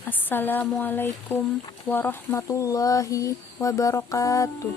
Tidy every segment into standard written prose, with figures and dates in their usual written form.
Assalamualaikum warahmatullahi wabarakatuh.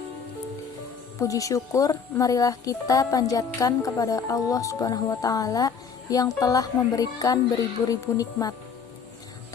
Puji syukur marilah kita panjatkan kepada Allah Subhanahu wa taala yang telah memberikan beribu-ribu nikmat.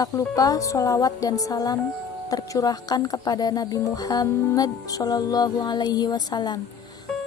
Tak lupa sholawat dan salam tercurahkan kepada Nabi Muhammad Shallallahu alaihi wasallam,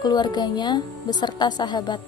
keluarganya beserta sahabat.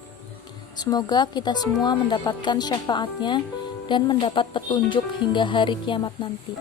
Semoga kita semua mendapatkan syafaatnya dan mendapat petunjuk hingga hari kiamat nanti.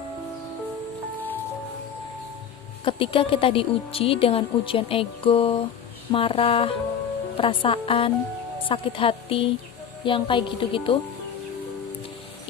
Ketika kita diuji dengan ujian ego, marah, perasaan, sakit hati, yang kayak gitu-gitu,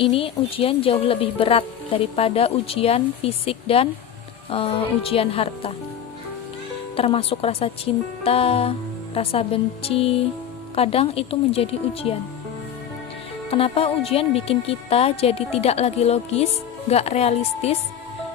ini ujian jauh lebih berat daripada ujian fisik dan ujian harta. Termasuk rasa cinta, rasa benci, kadang itu menjadi ujian. Kenapa ujian bikin kita jadi tidak lagi logis, gak realistis,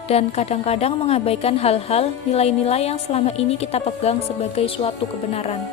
dan kadang-kadang mengabaikan hal-hal, nilai-nilai yang selama ini kita pegang sebagai suatu kebenaran.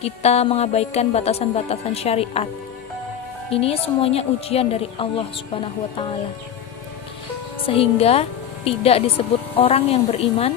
Kita mengabaikan batasan-batasan syariat. Ini semuanya ujian dari Allah Subhanahu wa taala. Sehingga tidak disebut orang yang beriman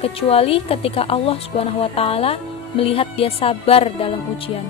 kecuali ketika Allah Subhanahu wa taala melihat dia sabar dalam ujian.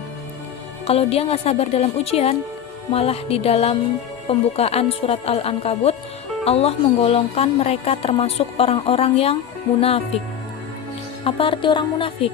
Kalau dia gak sabar dalam ujian, malah di dalam pembukaan surat Al-Ankabut, Allah menggolongkan mereka termasuk orang-orang yang munafik. Apa arti orang munafik?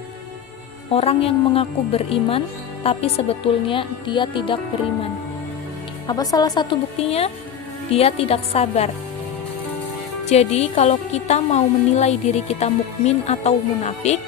Orang yang mengaku beriman, tapi sebetulnya dia tidak beriman. Apa salah satu buktinya? Dia tidak sabar. Jadi kalau kita mau menilai diri kita mukmin atau munafik,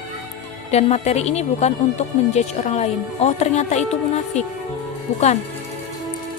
dan materi ini bukan untuk menjudge orang lain. Oh, ternyata itu munafik. Bukan.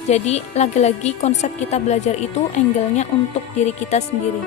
Jadi, lagi-lagi konsep kita belajar itu angle-nya untuk diri kita sendiri.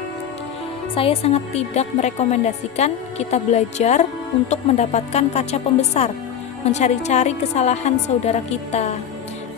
Saya sangat tidak merekomendasikan kita belajar untuk mendapatkan kaca pembesar, mencari-cari kesalahan saudara kita.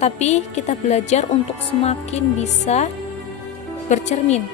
Tapi, kita belajar untuk semakin bisa bercermin,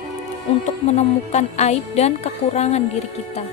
untuk menemukan aib dan kekurangan diri kita.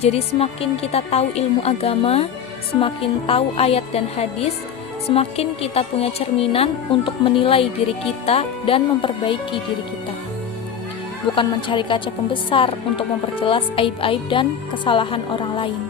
Jadi, semakin kita tahu ilmu agama, semakin tahu ayat dan hadis, semakin kita punya cerminan untuk menilai diri kita dan memperbaiki diri kita. Bukan mencari kaca pembesar untuk memperjelas aib-aib dan kesalahan orang lain.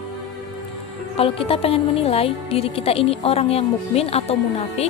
Kalau kita pengen menilai diri kita ini orang yang mukmin atau munafik,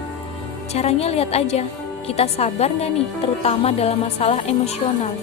caranya lihat aja, kita sabar nggak nih, terutama dalam masalah emosional,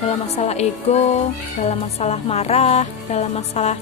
dalam masalah ego, dalam masalah marah, dalam masalah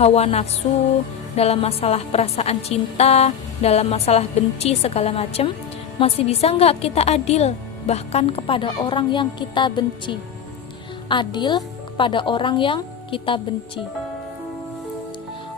hawa nafsu, dalam masalah perasaan cinta, dalam masalah benci segala macam, masih bisa nggak kita adil bahkan kepada orang yang kita benci? Adil kepada orang yang kita benci,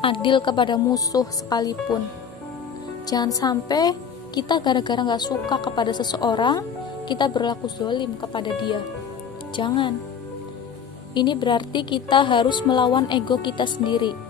adil kepada musuh sekalipun. Jangan sampai kita gara-gara nggak suka kepada seseorang, kita berlaku zalim kepada dia. Jangan. Ini berarti kita harus melawan ego kita sendiri.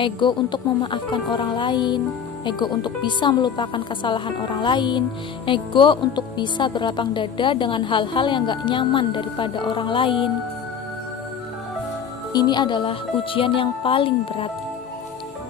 Ego untuk memaafkan orang lain, ego untuk bisa melupakan kesalahan orang lain, ego untuk bisa berlapang dada dengan hal-hal yang gak nyaman daripada orang lain. Ini adalah ujian yang paling berat.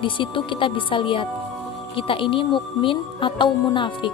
Di situ kita bisa lihat, kita ini mukmin atau munafik.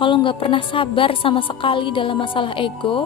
Kalau gak pernah sabar sama sekali dalam masalah ego,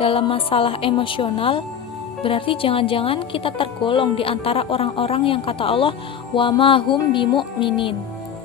dalam masalah emosional, berarti jangan-jangan kita tergolong di antara orang-orang yang kata Allah, wa ma hum bimu'minin.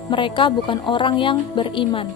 Mereka bukan orang yang beriman.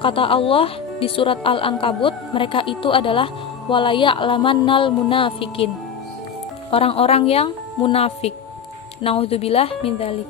Kata Allah di surat Al-Ankabut, mereka itu adalah wala ya'lamannal munafikin. Orang-orang yang munafik. Naudzubillah min dzalik.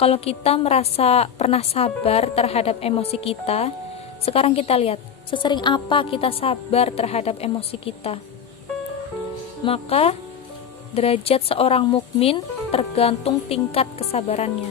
Kalau kita merasa pernah sabar terhadap emosi kita, sekarang kita lihat, sesering apa kita sabar terhadap emosi kita. Maka derajat seorang mukmin tergantung tingkat kesabarannya.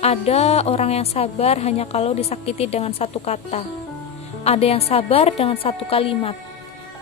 Ada orang yang sabar hanya kalau disakiti dengan satu kata. Ada yang sabar dengan satu kalimat.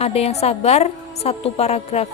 Ada yang sabar satu paragraf.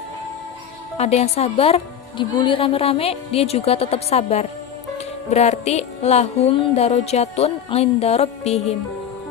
Ada yang sabar dibully rame-rame, dia juga tetap sabar. Berarti lahum darajatun 'inda rabbihim.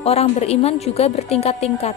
Orang beriman juga bertingkat-tingkat.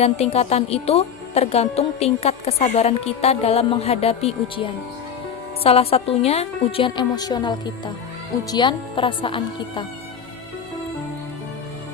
Dan tingkatan itu tergantung tingkat kesabaran kita dalam menghadapi ujian. Salah satunya ujian emosional kita, ujian perasaan kita.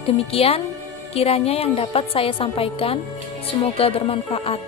Demikian Kiranya yang dapat saya sampaikan semoga bermanfaat.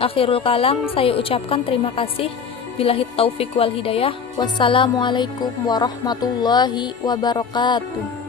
Akhirul kalam, saya ucapkan terima kasih. Billahi taufik wal hidayah. Wassalamualaikum warahmatullahi wabarakatuh.